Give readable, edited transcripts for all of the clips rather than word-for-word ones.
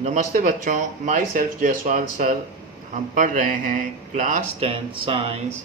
नमस्ते बच्चों, my self Jaiswal sir. हम पढ़ रहे हैं class 10 science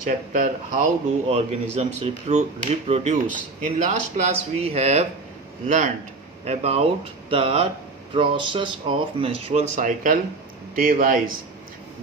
chapter how do organisms reproduce. In last class we have learnt about the process of menstrual cycle day wise.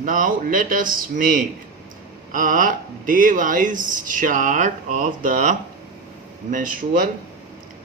Now let us make a day wise chart of the menstrual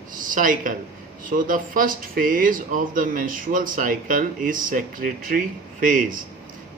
cycle. So the first phase of the menstrual cycle is secretory phase,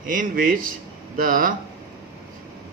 in which the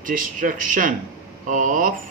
destruction of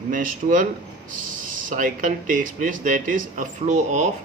menstrual cycle takes place, that is a flow of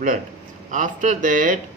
blood. After that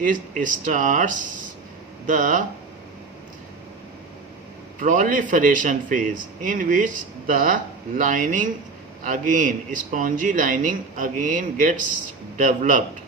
starts the proliferation phase, in which the lining again, spongy lining again gets developed.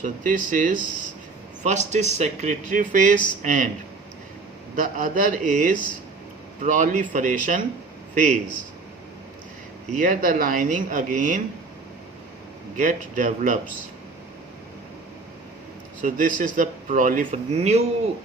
So this is first is secretory phase and the other is proliferation phase. Here the lining again get develops. So this is the new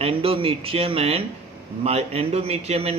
endometrium and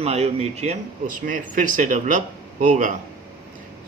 myometrium उसमें फिर से develop होगा.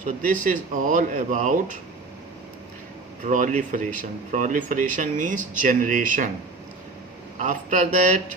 So this is all about proliferation. Proliferation means generation. After that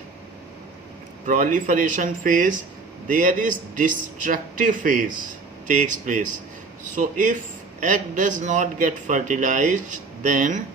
proliferation phase, there is destructive phase takes place. So if egg does not get fertilized, then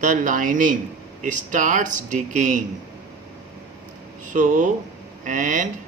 the lining starts decaying. So and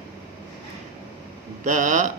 the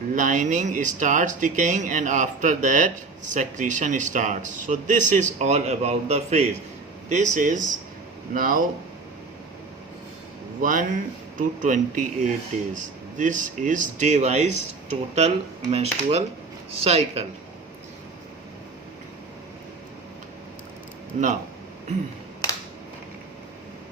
lining starts decaying, and after that secretion starts. So this is all about the phase. This is now 1 to 28 days. This is day wise total menstrual cycle. Now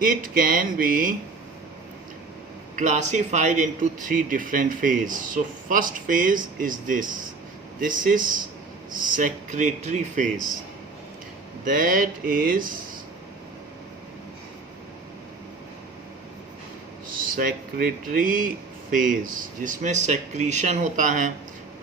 it can be classified into three different phases. So first phase is this is secretory phase. That is secretory phase जिसमें secretion होता है.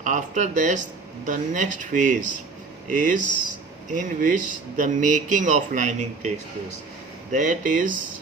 After that the next phase is in which the making of lining takes place. That is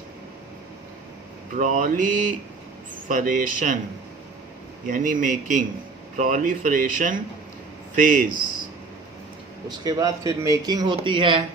proliferation यानी making, proliferation phase. उसके बाद फिर making होती है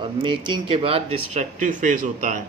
और मेकिंग के बाद डिस्ट्रक्टिव फेज होता है.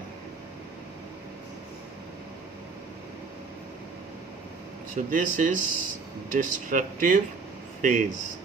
So this is destructive phase.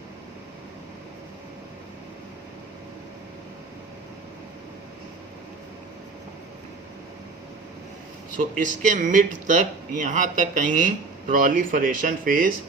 So इसके मिड तक यहाँ तक कहीं proliferation phase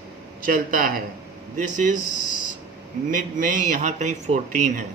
चलता है. This is मिड में यहाँ कहीं 14 है.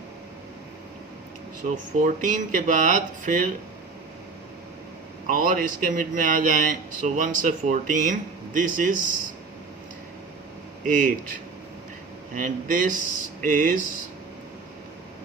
So 14 के बाद फिर और इसके मिड में आ जाएं. So 1 से 14, this is 8 and this is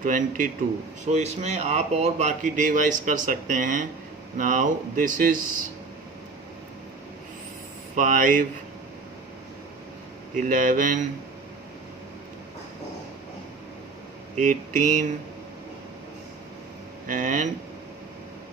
22. So इसमें आप और बाकी डे वाइज कर सकते हैं. Now this is 5, 11, 18 and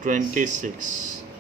26.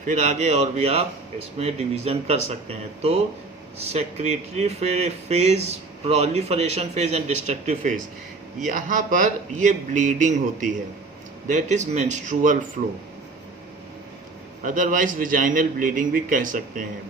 फिर आगे और भी आप इसमें डिवीज़न कर सकते हैं. तो secretary phase, proliferation phase and destructive phase, यहाँ पर ये ब्लीडिंग होती है. That is menstrual flow. Otherwise vaginal bleeding भी कह सकते हैं.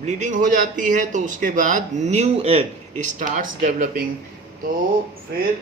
ब्लीडिंग हो जाती है तो उसके बाद न्यू एग स्टार्ट्स डेवलपिंग. तो फिर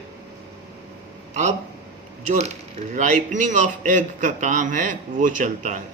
अब जो राइपनिंग ऑफ एग का काम है वो चलता है.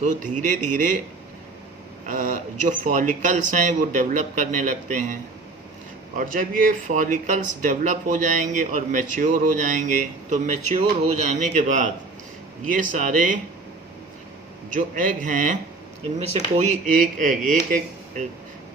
तो धीरे धीरे जो फॉलिकल्स हैं वो डेवलप करने लगते हैं. और जब ये फॉलिकल्स डेवलप हो जाएंगे और मैच्योर हो जाएंगे, तो मैच्योर हो जाने के बाद ये सारे जो एग हैं इनमें से कोई एक एग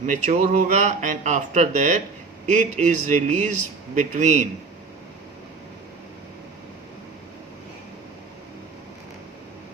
मेच्योर होगा and after that it is release between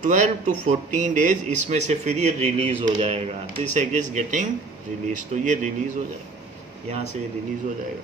12 to 14 days, इसमें से फिर ये रिलीज हो जाएगा. This egg is getting release, तो ये रिलीज हो जाएगा, यहाँ से रिलीज हो जाएगा.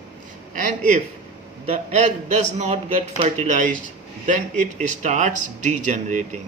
And if the egg does not get fertilised then it starts degenerating.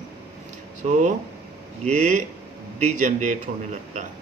So ये डीजनरेट होने लगता है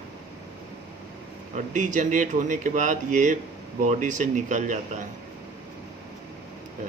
और डीजनरेट होने के बाद ये बॉडी से निकल जाता है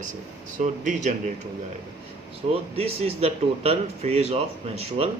ऐसे. सो डीजनरेट हो जाएगा. So this is the total phase of menstrual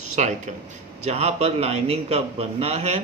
cycle, जहाँ पर लाइनिंग का बनना है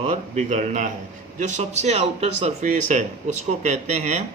और बिगड़ना है. जो सबसे आउटर सरफेस है उसको कहते हैं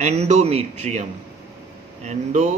एंडोमीट्रियम. एंडोमीट्रियम.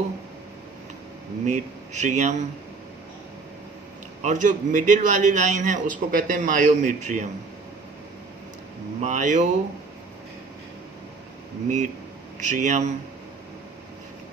और जो मिडिल वाली लाइन है उसको कहते हैं मायोमीट्रियम. मायोमीट्रियम.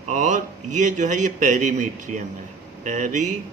और ये जो है ये पेरीमीट्रियम है. पेरीमीट्रियम.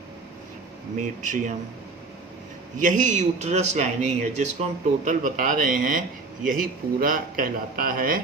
यही यूट्रस लाइनिंग है जिसको हम टोटल बता रहे हैं. यही पूरा कहलाता है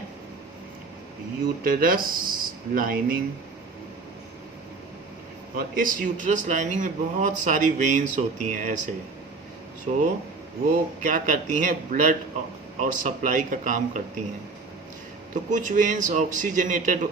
यूट्रस लाइनिंग. और इस यूट्रस लाइनिंग में बहुत सारी वेन्स होती हैं ऐसे. सो वो क्या करती हैं, ब्लड और सप्लाई का काम करती हैं. तो कुछ वेन्स ऑक्सीजनेटेड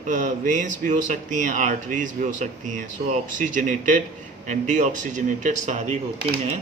वेन्स भी हो सकती हैं, आर्टरीज भी हो सकती हैं. सो ऑक्सीजनेटेड एंड डीऑक्सीजनेटेड सारी होती हैं.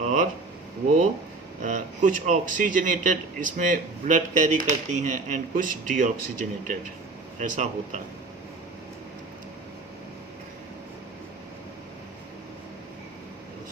और वो कुछ ऑक्सीजनेटेड इसमें ब्लड कैरी करती हैं एंड कुछ डीऑक्सीजनेटेड, ऐसा होता है.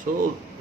So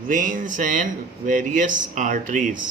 veins and various arteries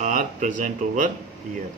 are present over here.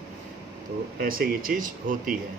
तो ऐसे ये चीज़ होती है.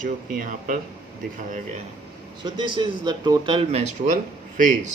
जो कि यहाँ पर दिखाया गया है. So this is the total menstrual phase.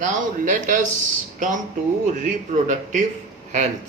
Now let us come to reproductive health.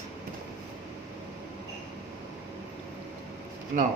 Now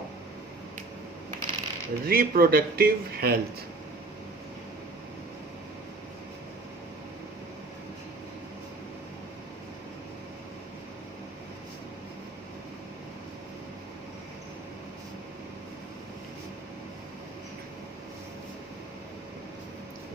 reproductive health.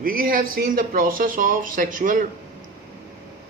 We have seen the process of sexual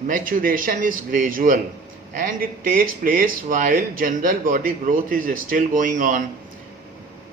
maturation is gradual and it takes place while general body growth is still going on.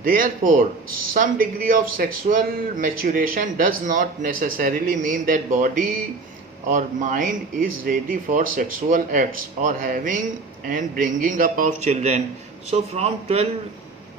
Therefore, some degree of sexual maturation does not necessarily mean that body or mind is ready for sexual acts or having and bringing up of children. So from 12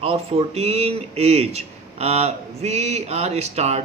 or 14 age, we are start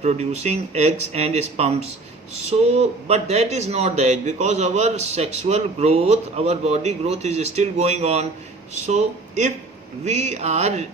producing eggs and sperms. So, but that is not the age, because our sexual growth, our body growth is still going on. So, if we are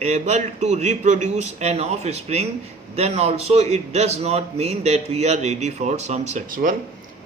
able to reproduce an offspring, then also it does not mean that we are ready for some sexual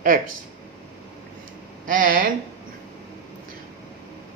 acts. And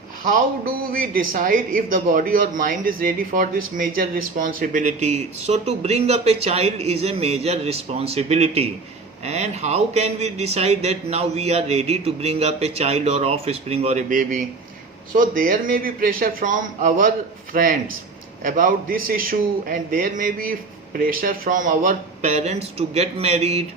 how do we decide if the body or mind is ready for this major responsibility? So to bring up a child is a major responsibility. And how can we decide that now we are ready to bring up a child or offspring or a baby? So there may be pressure from our friends about this issue, and there may be pressure from our parents to get married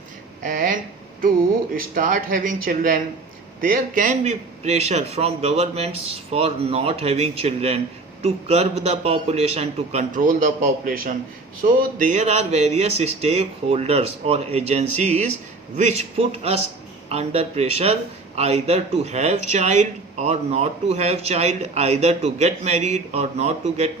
and to start having children. There can be pressure from governments for not having children, to curb the population, to control the population. So there are various stakeholders or agencies which put us under pressure either to have child or not to have child, either to get married or not to get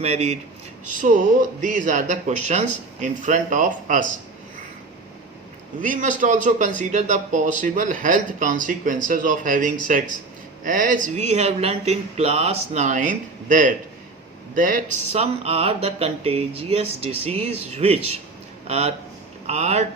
married. So these are the questions in front of us. We must also consider the possible health consequences of having sex, as we have learnt in class 9 that some are the contagious disease which are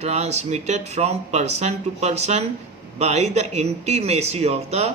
transmitted from person to person by the intimacy of the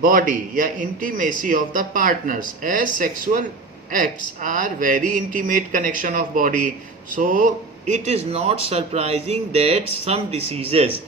body, या intimacy of the partners, as sexual acts are very intimate connection of body. So it is not surprising that some diseases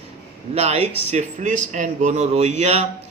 like syphilis and gonorrhea,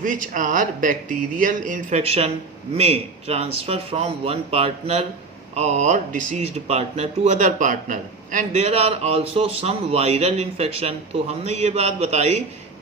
which are bacterial infection, may transfer from one partner or deceased partner to other partner, and there are also some viral infection. तो हमने ये बात बताई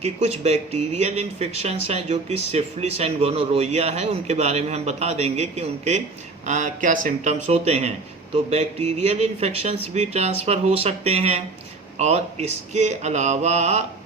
कि कुछ bacterial infections हैं जो कि सिफिलिस एंड गोनोरोइया है, उनके बारे में हम बता देंगे कि उनके क्या सिम्टम्स होते हैं। तो बैक्टीरियल इन्फेक्शंस भी ट्रांसफ़र हो सकते हैं, और इसके अलावा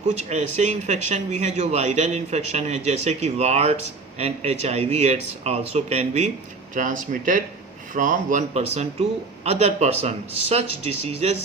कुछ ऐसे इन्फेक्शन भी हैं जो वायरल इन्फेक्शन हैं, जैसे कि warts and HIV AIDS also can be transmitted from one person to other person. Such diseases,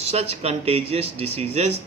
such contagious diseases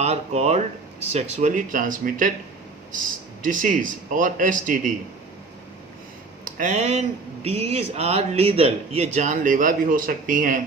are called sexually transmitted disease or STD, and these are lethal. ये जानलेवा भी हो सकती हैं.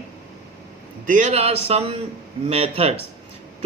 There are some methods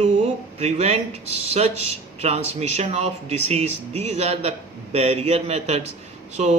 to prevent such transmission of disease. These are the barrier methods. So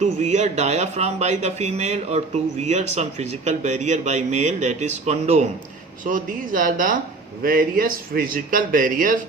to wear diaphragm by the female, or to wear some physical barrier by male, that is condom. So these are the various physical barriers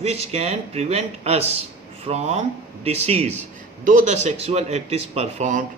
which can prevent us from disease though the sexual act is performed.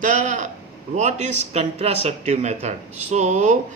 The what is contraceptive method? So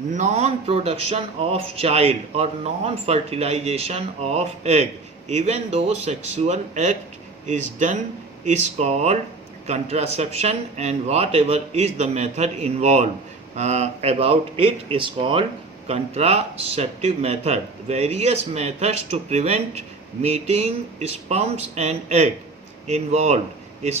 non-production of child or non-fertilization of egg even though sexual act is done is called contraception, and whatever is the method involved about it is called contraceptive method. Various methods to prevent meeting sperms and egg involved is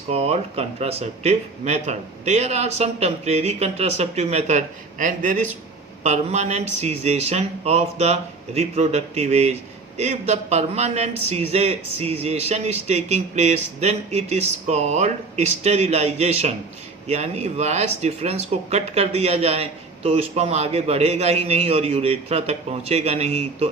called contraceptive method. There are some temporary contraceptive method, and there is permanent cessation of the reproductive age. If the permanent cessation is taking place, then it is called sterilization. यानी voice difference को cut कर दिया जाए तो sperm आगे बढ़ेगा ही नहीं और यूरेथ्रा तक पहुंचेगा नहीं, तो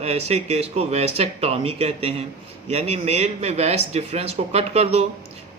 ऐसे केस को वैसेक्टॉमी कहते हैं। यानी मेल में वैस डिफरेंस को कट कर दो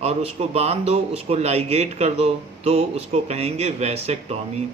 और उसको बांध दो, उसको लाइगेट कर दो, तो उसको कहेंगे वैसेक्टॉमी।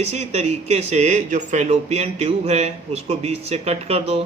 इसी तरीके से जो फेलोपियन ट्यूब है उसको बीच से कट कर दो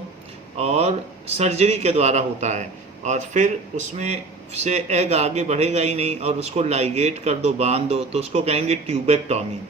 और सर्जरी के द्वारा होता है, और फिर उसमें से एग आगे बढ़ेगा ही नहीं और उसको लाइगेट कर दो, बांध दो, तो उसको कहेंगे ट्यूबेक्टॉमी।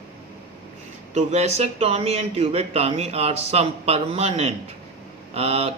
तो vasectomy and tubectomy are some permanent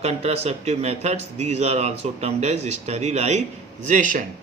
contraceptive methods. These are also termed as sterilization.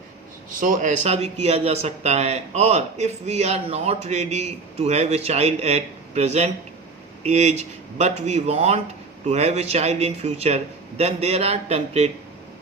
So ऐसा भी किया जा सकता है। और if we are not ready to have a child at present age but we want to have a child in future, then there are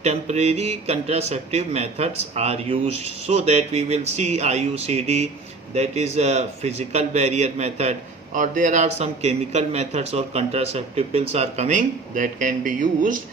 temporary contraceptive methods are used, so that we will see IUCD, that is a physical barrier method, or there are some chemical methods or contraceptive pills are coming that can be used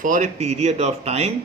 for a period of time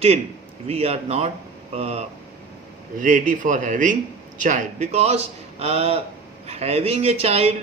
till we are not ready for having child, because having a child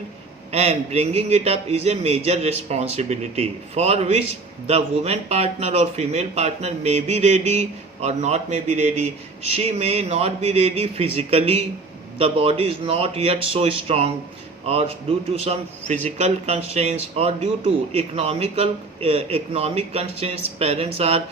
and bringing it up is a major responsibility for which the woman partner or female partner may be ready or not may be ready. She may not be ready physically, the body is not yet so strong, or due to some physical constraints or due to economic constraints, parents are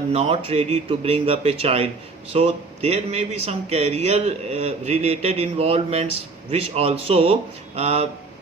not ready to bring up a child. So there may be some career related involvements which also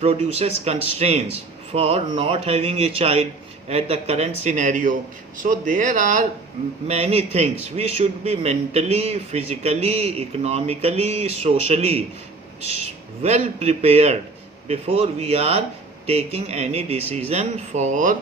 produces constraints for not having a child at the current scenario. So there are many things. We should be mentally, physically, economically, socially well prepared before we are taking any decision for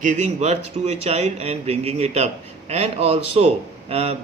giving birth to a child and bringing it up. And also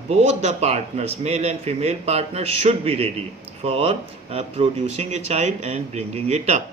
both the partners, male and female partners, should be ready for producing a child and bringing it up.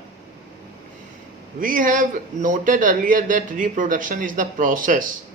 We have noted earlier that reproduction is the process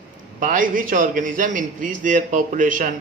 by which organisms increase their population.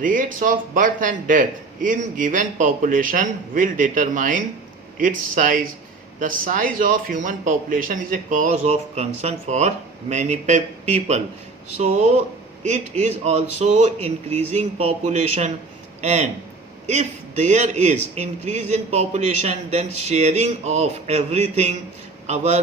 Rates of birth and death in given population will determine its size. The size of human population is a cause of concern for many people. So it is also increasing population, and if there is increase in population, then sharing of everything, our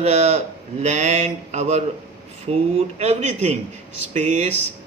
land, our food, everything, space,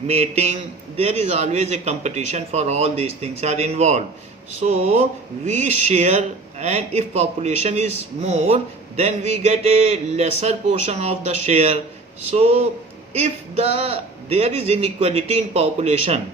mating, there is always a competition for all these things are involved. So we share, and if population is more, then we get a lesser portion of the share. So if there is inequality in population,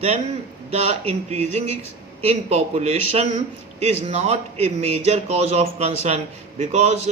then the increasing in population is not a major cause of concern, because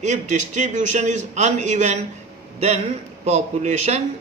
if distribution is uneven, then population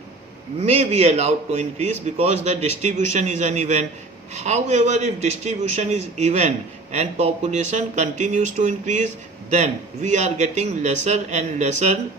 may be allowed to increase because the distribution is uneven. However, if distribution is even and population continues to increase, then we are getting lesser and lesser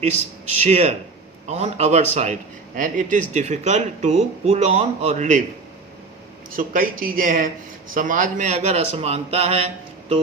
is share on our side, and it is difficult to pull on or live. So कई चीज़ें हैं, समाज में अगर असमानता है तो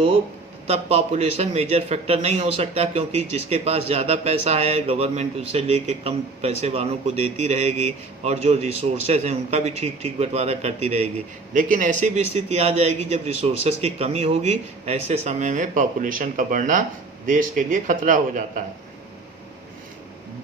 तब पॉपुलेशन मेजर फैक्टर नहीं हो सकता, क्योंकि जिसके पास ज़्यादा पैसा है गवर्नमेंट उससे लेके कम पैसे वालों को देती रहेगी, और जो रिसोर्सेज हैं उनका भी ठीक ठीक बंटवारा करती रहेगी। लेकिन ऐसी भी स्थिति आ जाएगी जब रिसोर्सेज की कमी होगी, ऐसे समय में पॉपुलेशन का बढ़ना देश के लिए खतरा हो जाता है।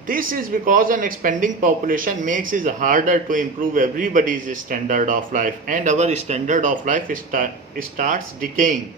This is because an expanding population makes it harder to improve everybody's standard of life, and our standard of life starts decaying.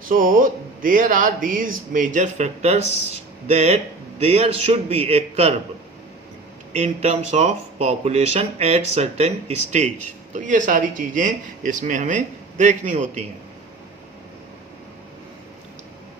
So there are these major factors that there should be a curb in terms of population at certain stage. तो ये सारी चीज़ें इसमें हमें देखनी होती हैं।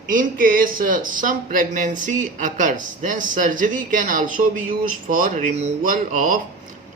In case some pregnancy occurs, then surgery can also be used for removal of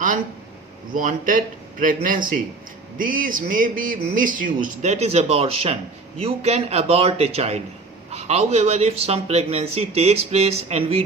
unwanted pregnancy. These may be misused, that is abortion. You can abort a child. However, if some pregnancy takes place and we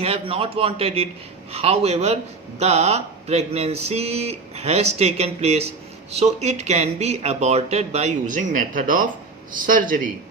have not wanted it, however, the pregnancy has taken place, so it can be aborted by using method of surgery.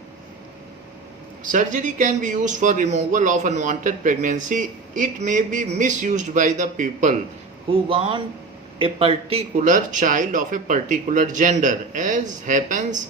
Surgery can be used for removal of unwanted pregnancy. It may be misused by the people who want a particular child of a particular gender, as happens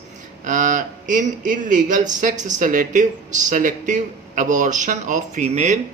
in illegal sex selective abortion of female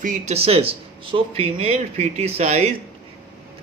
fetuses. So female feticide,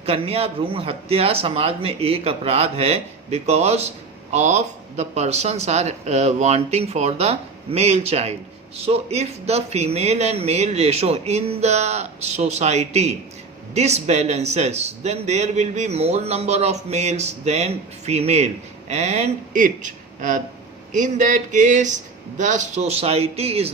कन्या भ्रूण हत्या समाज में एक अपराध है, because of the persons are wanting for the male child. So if the female and male ratio in the society disbalances, then there will be more number of males than female, and in that case the society is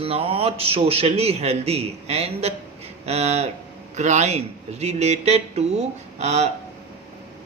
not socially healthy, and the crime related to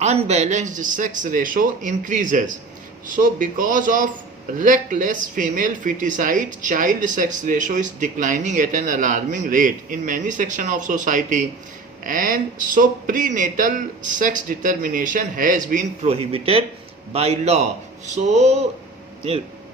unbalanced sex ratio increases. So because of reckless female feticide, child sex ratio is declining at an alarming rate in many sections of society, and so prenatal sex determination has been prohibited by law. So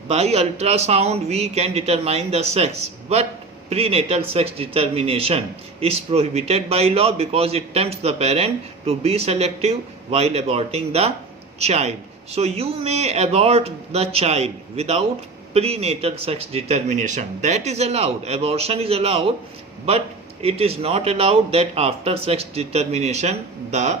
by ultrasound we can determine the sex, but prenatal sex determination is prohibited by law because it tempts the parent to be selective while aborting the child. So you may abort the child without prenatal sex determination. That is allowed. Abortion is allowed, but it is not allowed that after sex determination the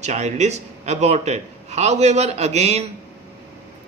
child is aborted. However, again,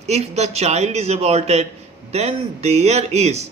if the child is aborted, then there is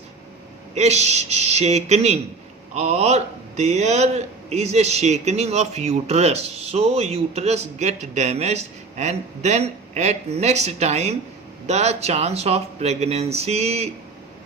a shaking, or there is a shaking of uterus. So uterus get damaged, and then at next time the chance of pregnancy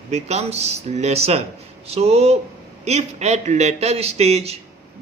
becomes lesser. So if at later stage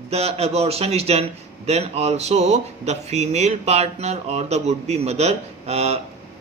the abortion is done, then also the female partner or the would-be mother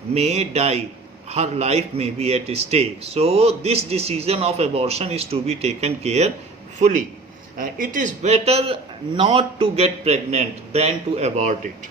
may die. Her life may be at stake. So this decision of abortion is to be taken carefully. It is better not to get pregnant than to abort it.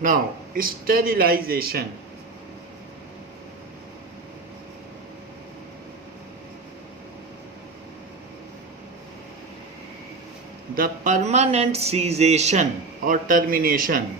Now, sterilization. The permanent cessation or termination.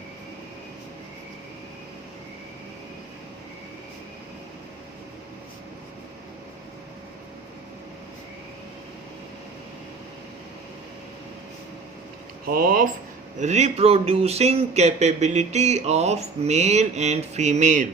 Of reproducing capability of male and female,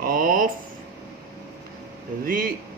of reproducive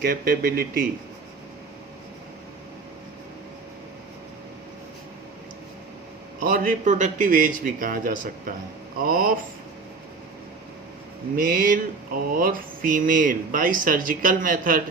capability और reproductive age भी कहा जा सकता है, of male और female by surgical method,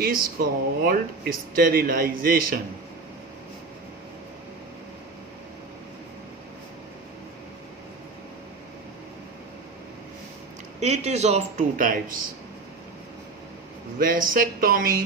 is called sterilization. It is of two types. Vasectomy,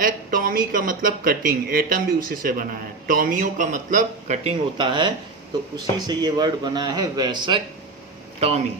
ectomy का मतलब cutting, atom भी उसी से बना है, टॉमियो का मतलब कटिंग होता है, तो उसी से ये वर्ड बना है वैसेक्टॉमी.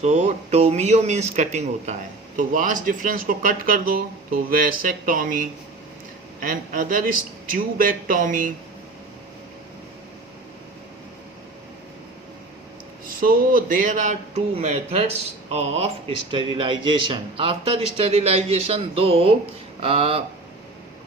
सो टोमियो मीन्स कटिंग होता है, तो वास डिफरेंस को कट कर दो तो vasectomy. And other is tubectomy. So there are two methods of sterilization. After sterilization, though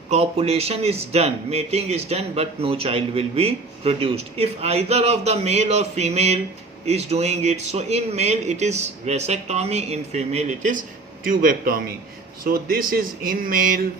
copulation is done, mating is done, but no child will be produced. If either of the male or female is doing it, so in male it is vasectomy, in female it is tubectomy. So this is in male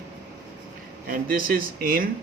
and this is in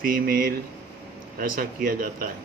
female. ऐसा किया जाता है.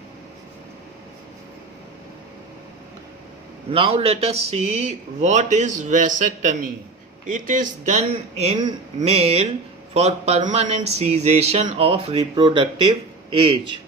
Now let us see what is vasectomy. It is done in male for permanent cessation of reproductive age.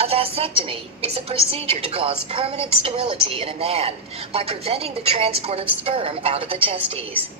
A vasectomy is a procedure to cause permanent sterility in a man by preventing the transport of sperm out of the testes.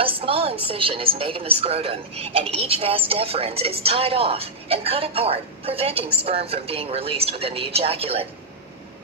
A small incision is made in the scrotum and each vas deferens is tied off and cut apart, preventing sperm from being released within the ejaculate.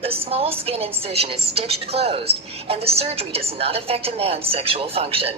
The small skin incision is stitched closed, and the surgery does not affect a man's sexual function.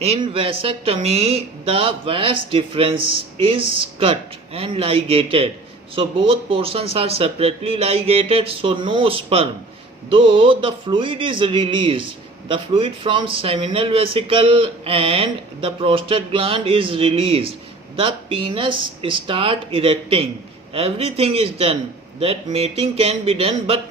In vasectomy, the vas deferens is cut and ligated. So both portions are separately ligated, so no sperm. Though the fluid is released, the fluid from seminal vesicle and the prostate gland is released. The penis start erecting. Everything is done. That mating can be done, but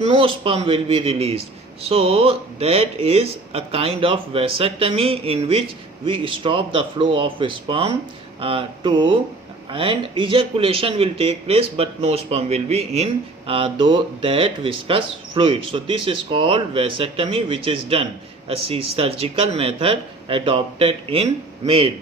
no sperm will be released. So that is a kind of vasectomy in which we stop the flow of sperm and ejaculation will take place, but no sperm will be in that viscous fluid. So this is called vasectomy, which is done a surgical method adopted in male.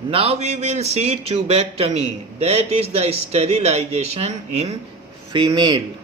Now we will see tubectomy, that is the sterilization in female.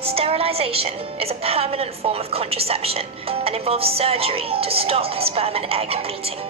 Sterilization is a permanent form of contraception and involves surgery to stop sperm and egg meeting.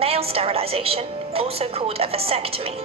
Male sterilization, also called a vasectomy,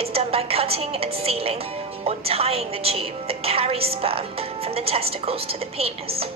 is done by cutting and sealing or tying the tube that carries sperm from the testicles to the penis.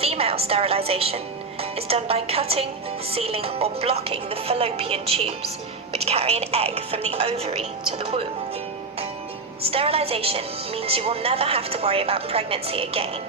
Female sterilization is done by cutting, sealing or blocking the fallopian tubes which carry an egg from the ovary to the womb. Sterilization means you will never have to worry about pregnancy again,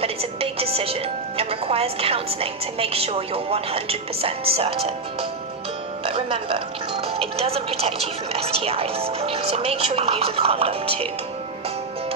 but it's a big decision and requires counseling to make sure you're 100% certain. But remember, it doesn't protect you from STIs, so make sure you use a condom too.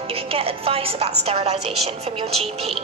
You can get advice about sterilization from your GP,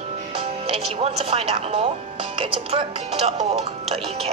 and if you want to find out more, go to brook.org.uk.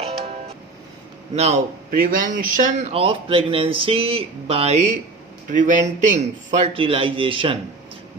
Now, prevention of pregnancy by preventing fertilization.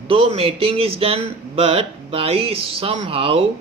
Though mating is done, but by somehow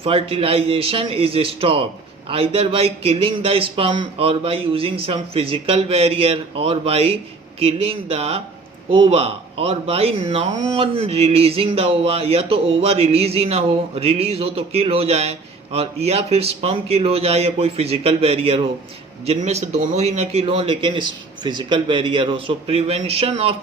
fertilization is stopped, either by killing the sperm or by using some physical barrier or by killing the ओवा और by non releasing the ओवा, या तो ओवा release ही ना हो, release हो तो किल हो जाए, और या फिर स्पर्म किल हो जाए, या कोई फिजिकल बैरियर हो, जिनमें से दोनों ही न किल हो लेकिन इस फिजिकल बैरियर हो. So prevention of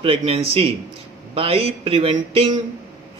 pregnancy by preventing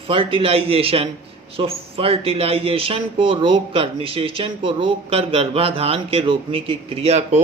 fertilisation. So fertilisation को रोक कर, निषेचन को रोक कर गर्भाधान के रोकने की क्रिया को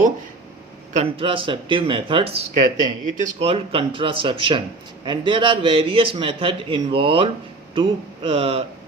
contraceptive methods कहते हैं. It is called contraception and there are various methods involved to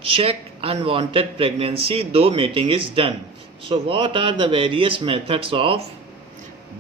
check unwanted pregnancy though mating is done. So what are the various methods of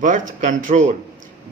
birth control?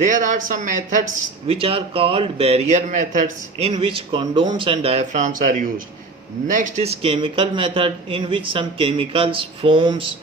There are some methods which are called barrier methods in which condoms and diaphragms are used. Next is chemical method in which some chemicals, foams,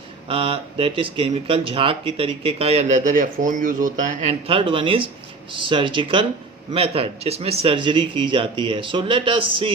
that is chemical झाग की तरीके का या leather या foam use होता है. And third one is surgical method जिसमें surgery की जाती है. So let us see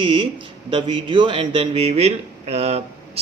the video and then we will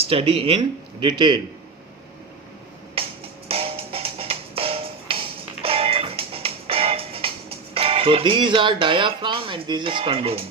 study in detail. So these are diaphragm and this is condom.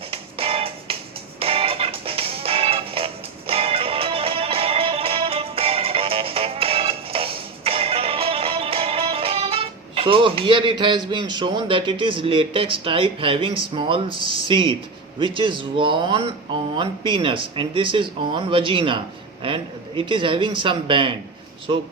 So here it has been shown that it is latex type having small sheath which is worn on penis and this is on vagina and it is having some band. So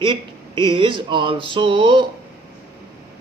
it is also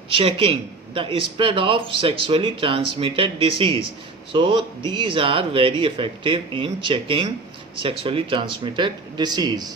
checking the spread of sexually transmitted disease. So these are very effective in checking sexually transmitted disease.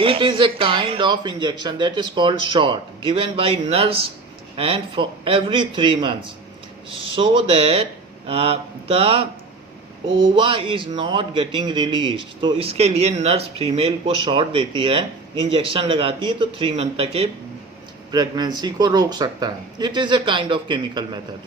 It is a kind of injection that is called shot given by nurse and for every 3 months so that the ova is not getting released. तो इसके लिए nurse female को shot देती है, injection लगाती है, तो 3 month तक के प्रेगनेंसी को रोक सकता है. It is a kind of chemical method.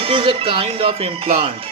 It is a kind of implant.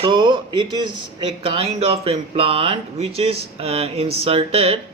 So it is a kind of implant which is inserted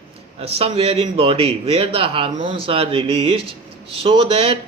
somewhere in body where the hormones are released so that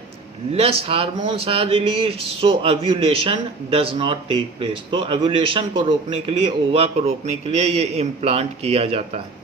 less hormones are released so ovulation does not take place. तो ovulation को रोकने के लिए, ओवा को रोकने के लिए ये इम्प्लांट किया जाता है.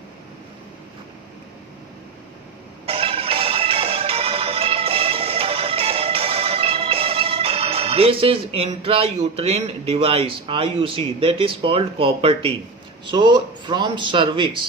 This is intrauterine device IUC that is called copper T. So from cervix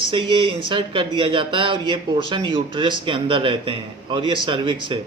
से ये इंसर्ट कर दिया जाता है और ये पोर्शन यूट्रस के अंदर रहते हैं और ये cervix है.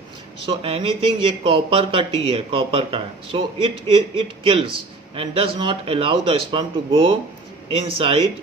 So anything ये कॉपर का टी है, कॉपर का है. So it kills and does not allow the sperm to go inside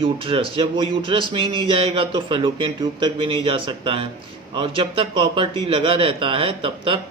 uterus. जब वो यूट्रस में ही नहीं जाएगा तो फेलोपियन ट्यूब तक भी नहीं जा सकता है. और जब तक कॉपर टी लगा रहता है तब तक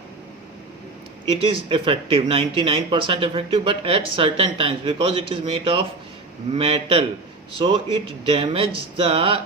it is effective, 99% effective, but at certain times because it is made of metal so it damages the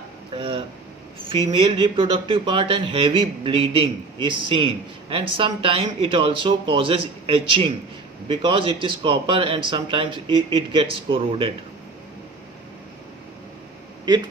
female reproductive part and heavy bleeding is seen and sometimes it also causes etching because it is copper and sometimes it gets corroded. It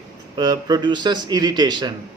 produces irritation.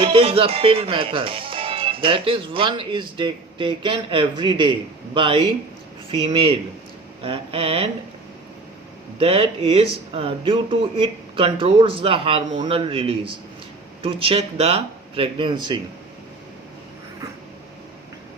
It is the pill method. That is, one is taken every day by female and that is due to it controls the hormonal release to check the pregnancy.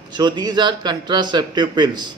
So these are contraceptive pills.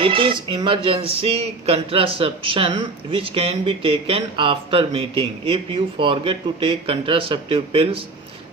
It is emergency contraception which can be taken after mating. If you forget to take contraceptive pills,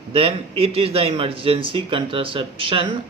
then it is the emergency contraception.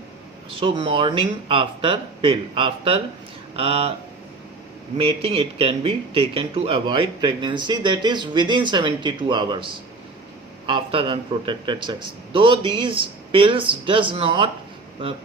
So morning after pill, after mating, it can be taken to avoid pregnancy, that is within 72 hours after unprotected sex. Though these pills does not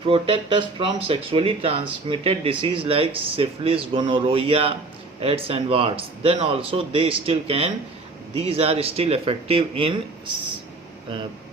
protect us from sexually transmitted disease like syphilis, gonorrhea, AIDS and warts, then also they still can, these are still effective in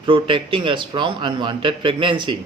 protecting us from unwanted pregnancy.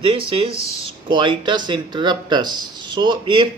This is coitus interruptus. So if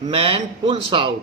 man pulls out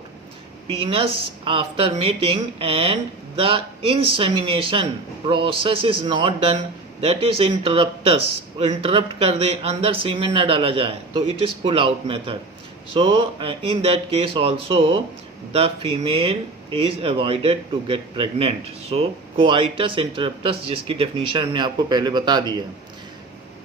penis after mating and the insemination process is not done, that is interruptus, interrupt कर दे, अंदर semen न डाला जाए, तो it is pull out method. So in that case also the female is avoided to get pregnant. So coitus interruptus, जिसकी definition हमने आपको पहले बता दी है.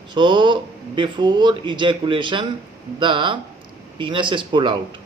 So before ejaculation the penis is pulled out.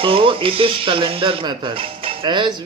So it is calendar method. As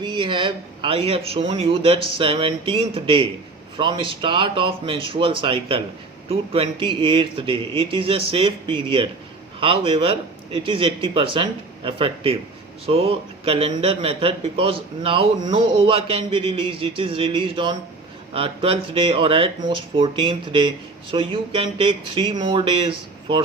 I have shown you that 17th day from start of menstrual cycle to 28th day, it is a safe period. However, it is 80% effective. So calendar method, because now no ova can be released, it is released on 12th day or at most 14th day. So you can take 3 more days for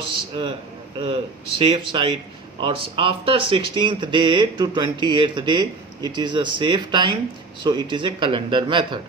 safe side, or after 16th day to 28th day it is a safe time. So it is a calendar method.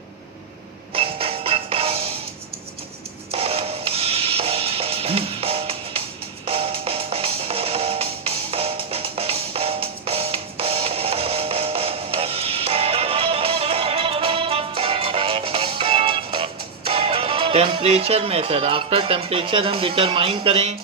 Temperature method, after temperature हम determine करें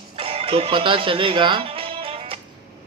तो पता चलेगा,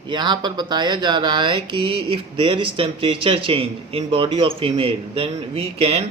यहाँ पर बताया जा रहा है कि if there is temperature change in body of female then we can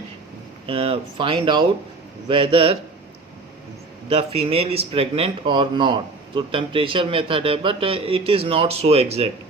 find out whether the female is pregnant और नॉट. तो टेम्परेचर मेथड है, but it is not so exact.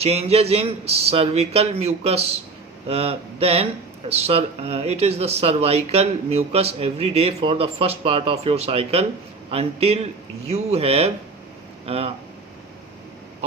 Changes in cervical mucus, then it is the cervical mucus every day for the first part of your cycle until you have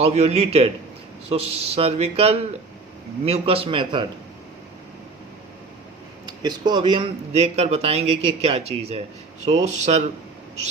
ovulated. So cervical mucus method, इसको अभी हम देखकर बताएंगे कि क्या चीज़ है. So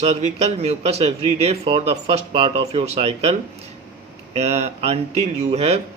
cervical mucus every day for the first part of your cycle until you have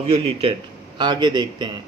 ovulated. आगे देखते हैं.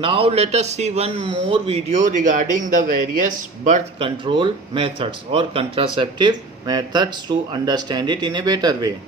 Now let us see one more video regarding the various birth control methods or contraceptive methods to understand it in a better way.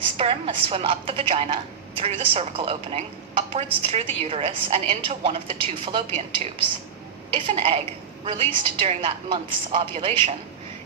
Sperm must swim up the vagina, through the cervical opening, upwards through the uterus, and into one of the 2 fallopian tubes. If an egg, released during that month's ovulation,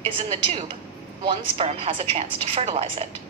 is in the tube, one sperm has a chance to fertilize it.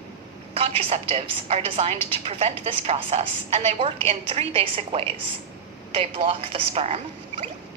Contraceptives are designed to prevent this process, and they work in 3 basic ways. They block the sperm,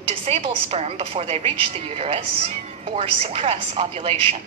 disable sperm before they reach the uterus, or suppress ovulation.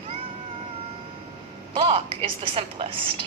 Block is the simplest.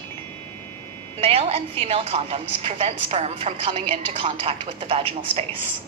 Male and female condoms prevent sperm from coming into contact with the vaginal space.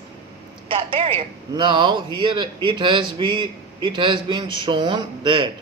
That barrier. Now here it has been shown that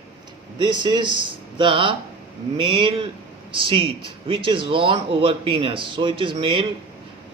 this is the male sheath which is worn over penis. So it is male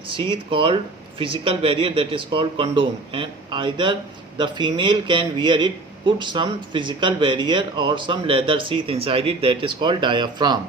sheath called physical barrier, that is called condom, and either the female can wear it, put some physical barrier or some leather sheath inside it, that is called diaphragm.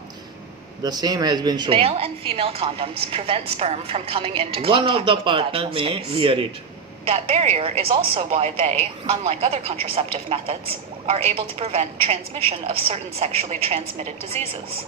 The same has been shown. Male and female condoms prevent sperm from coming into One contact of the with partner vaginal may space. wear it. That barrier is also why they, unlike other contraceptive methods, are able to prevent transmission of certain sexually transmitted diseases.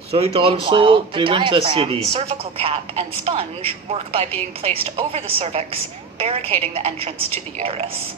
So it also Meanwhile, the prevents diaphragm, STD. cervical cap, and sponge work by being placed over the cervix, barricading the entrance to the uterus.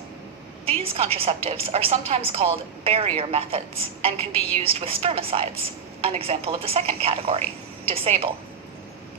These contraceptives are sometimes called barrier methods and can be used with spermicides, an example of the second category, disable.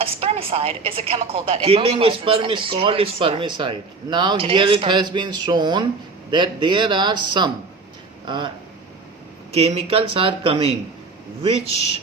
A spermicide is a chemical that Killing immobilizes sperm and is called destroys sperm. spermicide. Now Today's here it sperm- has been shown that there are some chemicals are coming which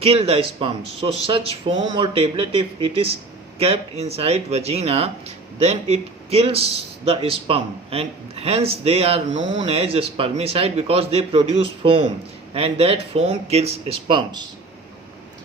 kill the sperm. So such foam or tablet, if it is kept inside vagina, then it kills the sperm, and hence they are known as spermicide because they produce foam, and that foam kills sperms.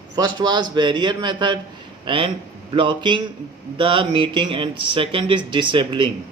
First was barrier method and blocking the meeting, and second is disabling.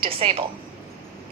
Disable.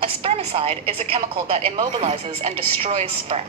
A spermicide is a chemical that immobilizes and destroys sperm.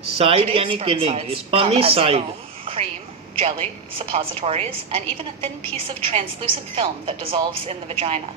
Side Today's yani killing. spermicides come as Spermicide. foam, cream, jelly, suppositories, and even a thin piece of translucent film that dissolves in the vagina.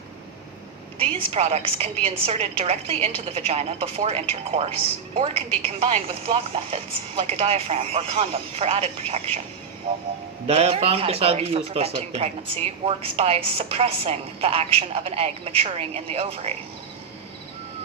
These products can be inserted directly into the vagina before intercourse, or can be combined with block methods like a diaphragm or condom for added protection. The third Diaphragm के साथ भी category use for कर preventing सकते हैं. pregnancy works by suppressing the action of an egg maturing in the ovary.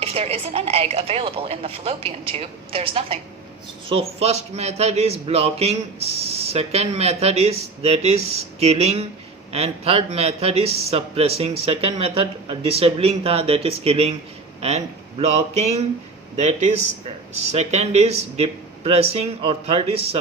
If there isn't an egg available in the fallopian tube, there's nothing. So first method is blocking, second method is killing, and third method is suppressing. Second method disabling tha, that is killing, and blocking, that is second is depressing, or third is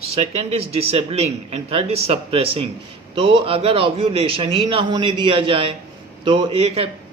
second is disabling and third is suppressing. तो अगर ovulation ही ना होने दिया जाए तो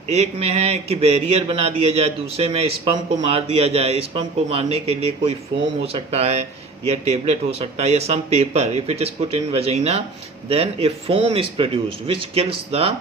एक में है कि बैरियर बना दिया जाए, दूसरे में स्पर्म को मार दिया जाए. स्पर्म को मारने के लिए कोई फोम हो सकता है या टेबलेट हो सकता है या some paper. If it is put in vagina then a foam is produced which kills the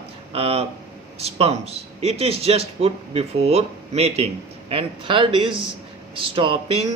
sperms. It is just put before mating. And third is stopping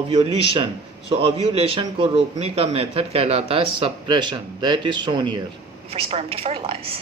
ovulation. So ovulation को रोकने का method कहलाता है suppression. That is shown here. For sperm to fertilize.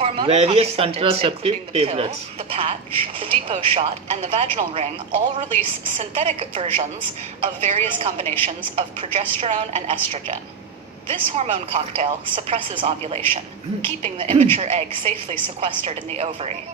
Hormonal Various contraceptives, contraceptive including the tablets. pill, the patch, the depot shot, and the vaginal ring, all release synthetic versions of various combinations of progesterone and estrogen. This hormone cocktail suppresses ovulation, keeping the immature egg safely sequestered in the ovary.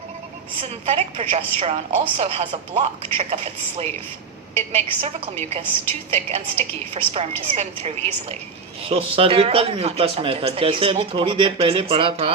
Synthetic progesterone also has a block trick up its sleeve. It makes cervical mucus too thick and sticky for sperm to swim through easily. So cervical mucus method, जैसे अभी थोड़ी देर पहले पढ़ा था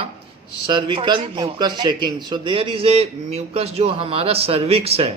cervical mucus checking. So there is a mucus जो हमारा cervix है,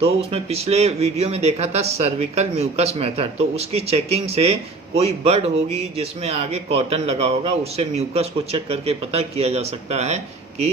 तो उसमें पिछले वीडियो में देखा था सर्विकल म्यूकस मेथड. तो उसकी चेकिंग से कोई बर्ड होगी जिसमें आगे कॉटन लगा होगा, उससे म्यूकस को चेक करके पता किया जा सकता है कि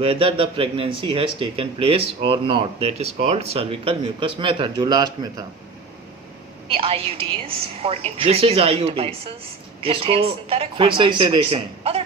whether the pregnancy has taken place और not. That is called cervical mucus method, जो लास्ट में था. IUDs or This is intrauterine IUD. devices इसको contain synthetic फिर से hormones इसे which देखें. other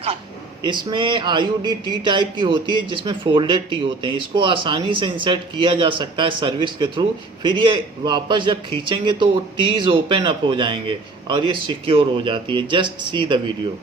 इसमें आईयूडी टी टाइप की होती है जिसमें फोल्डेड टी होते हैं. इसको आसानी से इंसर्ट किया जा सकता है सर्विक्स के थ्रू. फिर ये वापस जब खींचेंगे तो वो टीज ओपन अप हो जाएंगे और ये सिक्योर हो जाती है. Just see the video.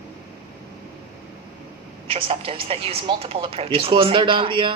contraceptives that use multiple approaches इसको at the अंदर same डाल time. दिया.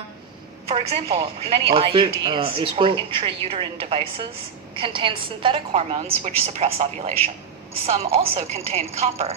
For example, many और फिर, IUDs इसको- or intrauterine devices contain synthetic hormones which suppress ovulation. Some also contain copper,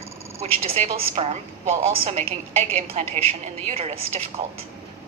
which disables sperm while also making egg implantation in the uterus difficult.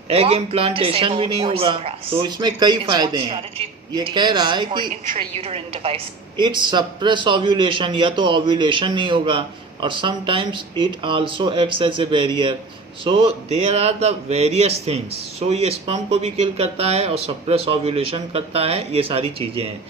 Egg Block, implantation भी disable, नहीं or होगा. suppress तो इसमें कई is one फायदे हैं. strategy ये to कह use रहा है for कि intrauterine device. It suppress ovulation, या तो ओव्यूलेशन नहीं होगा, और sometimes it also acts as a barrier. So there are the various things. So ये स्पर्म को भी किल करता है और सप्रेस ओव्यूलेशन करता है. ये सारी चीज़ें हैं.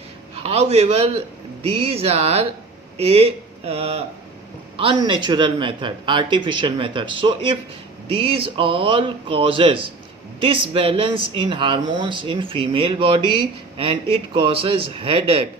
However these are a unnatural method, artificial method. So if these all causes disbalance in hormones in female body, and it causes headache,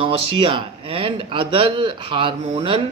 nausea and other hormonal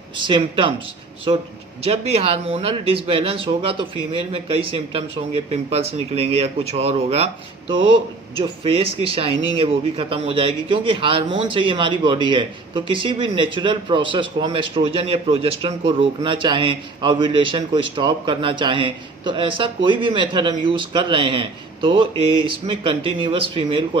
symptoms. So जब भी hormonal disbalance होगा तो female में कई symptoms होंगे, pimples निकलेंगे या कुछ और होगा, तो जो फेस की शाइनिंग है वो भी ख़त्म हो जाएगी, क्योंकि हार्मोन से ही हमारी बॉडी है। तो किसी भी नेचुरल प्रोसेस को हम एस्ट्रोजन या प्रोजेस्टेरोन को रोकना चाहें, ओव्यूलेशन को स्टॉप करना चाहें, तो ऐसा कोई भी मेथड हम यूज़ कर रहे हैं तो इसमें कंटिन्यूअस फीमेल को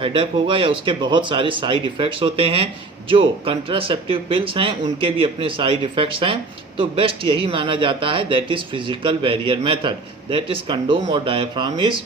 हेडेक होगा या उसके बहुत सारे साइड इफ़ेक्ट्स होते हैं। जो कंट्रासेप्टिव पिल्स हैं उनके भी अपने साइड इफ़ेक्ट्स हैं, तो बेस्ट यही माना जाता है, that is physical barrier method, that is condom और diaphragm is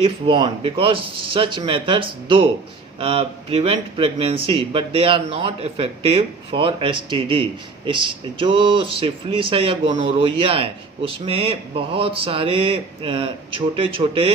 if want, because such methods do prevent pregnancy but they are not effective for STD। इस जो सिफिलिस है या गोनोरोइया है उसमें बहुत सारे छोटे छोटे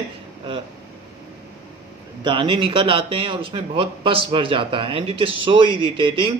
दाने निकल आते हैं और उसमें बहुत पस भर जाता है, and it is so irritating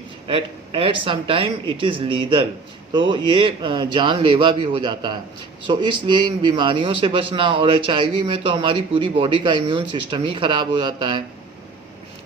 at some time it is lethal, तो ये जानलेवा भी हो जाता है। सो इसलिए इन बीमारियों से बचना, और HIV में तो हमारी पूरी बॉडी का इम्यून सिस्टम ही ख़राब हो जाता है,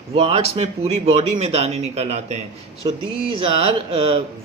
वार्ड्स में पूरी बॉडी में दाने निकल आते हैं। So these are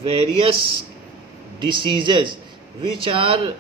various diseases which are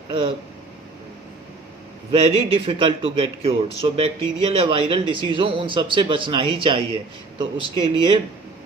very difficult to get cured. So bacterial या वायरल डिसीज़ हो उन सबसे बचना ही चाहिए, तो उसके लिए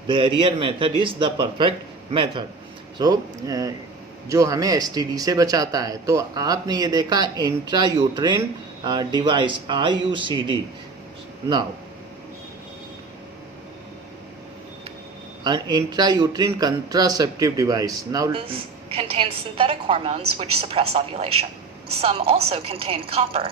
barrier method is the perfect method. So जो हमें STD से बचाता है, तो आपने ये देखा intrauterine device IUCD। Now an intrauterine contraceptive device. Now Contains synthetic hormones which suppress ovulation. Some also contain copper,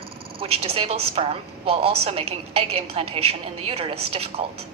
which disables sperm while also making egg implantation in the uterus difficult.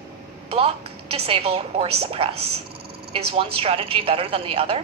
Block, disable, or suppress. Is one strategy better than the other?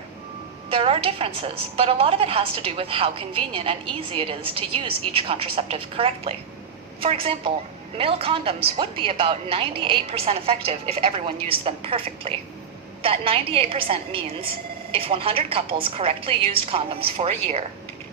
There are differences, but a lot of it has to do with how convenient and easy it is to use each contraceptive correctly. For example, male condoms would be about 98% effective if everyone used them perfectly. That 98% means if 100 couples correctly used condoms for a year,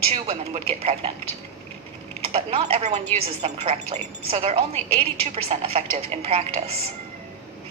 2 women would get pregnant. But not everyone uses them correctly, so they're only 82% effective in practice.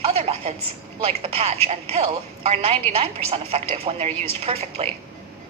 Other methods, like the patch and pill, are 99% effective when they're used perfectly.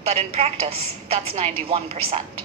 But in practice, that's 91%.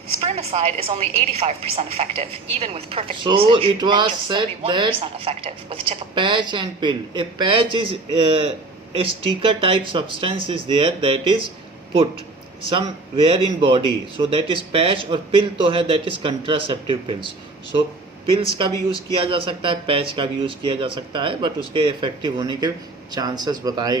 Spermicide is only 85% effective, even with perfect So usage. it was and just said 71% effective with typical patch and pill. A patch is a sticker type substance is there that is put somewhere in body. So that is patch, और pill तो है that is contraceptive pills. So pills का भी use किया जा सकता है, patch का भी यूज़ किया जा सकता है, बट उसके इफेक्टिव होने के चांसेस बताए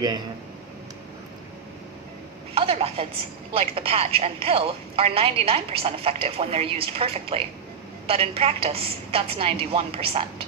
गए हैं। Other methods, like the patch and pill, are 99% effective when they're used perfectly. But in practice, that's 91%.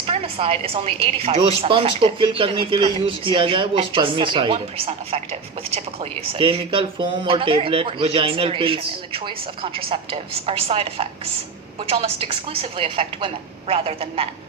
Spermicide is only 85% जो स्पर्म्स को effective, किल even करने with के लिए perfect यूज़ किया usage, जाए वो and just स्पर्मिसाइड है। 71% effective with typical usage. Chemical foam और Another tablet, important vaginal consideration pills. in the choice of contraceptives are side effects, which almost exclusively affect women rather than men.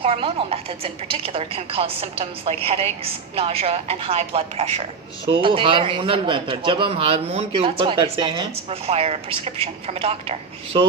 Hormonal methods in particular can cause symptoms like headaches, nausea, and high blood pressure. So But they vary hormonal from woman to method, जब woman. हम hormone के That's ऊपर why these करते हैं, methods require a prescription from a doctor. So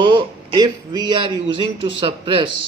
if we are using to suppress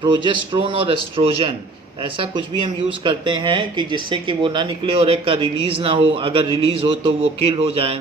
progesterone और oestrogen, ऐसा कुछ भी हम यूज़ करते हैं कि जिससे कि वो ना निकले और एक का रिलीज़ ना हो, अगर रिलीज़ हो तो वो किल हो जाए,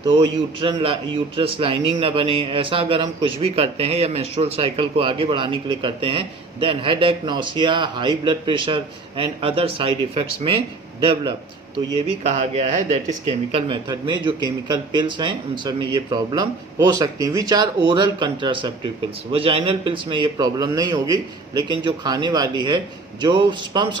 तो यूट्रस लाइनिंग ना बने, ऐसा अगर हम कुछ भी करते हैं या मेंस्ट्रुअल साइकिल को आगे बढ़ाने के लिए करते हैं, then headache, nausea, high blood pressure and other side effects में डेवलप। तो ये भी कहा गया है दैट इज़ केमिकल मेथड में जो केमिकल पिल्स हैं उन सब में ये प्रॉब्लम हो सकती है, which are oral contraceptive pills. Vaginal pills में ये प्रॉब्लम नहीं होगी, लेकिन जो खाने वाली है जो स्पर्म्स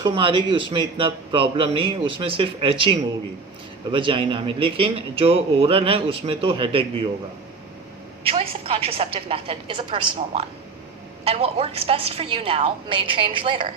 को मारेगी उसमें इतना प्रॉब्लम नहीं, उसमें सिर्फ एचिंग होगी वजाइना में, लेकिन जो ओरल है उसमें तो हेडेक भी होगा। Choice of contraceptive method is a personal one, and what works best for you now may change later.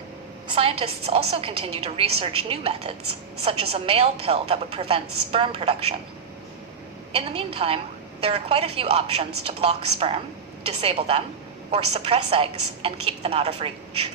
Scientists also continue to research new methods, such as a male pill that would prevent sperm production. In the meantime, there are quite a few options to block sperm, disable them, or suppress eggs and keep them out of reach.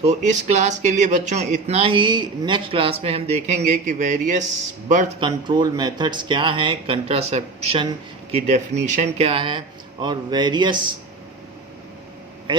तो इस class के लिए बच्चों इतना ही। Next class में हम देखेंगे कि वेरियस बर्थ कंट्रोल मेथड्स क्या हैं, कंट्रासेप्शन की डेफिनीशन क्या है, और various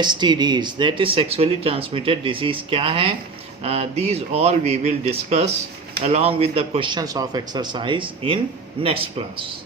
STDs that is sexually transmitted disease क्या हैं। These all we will discuss along with the questions of exercise in next class.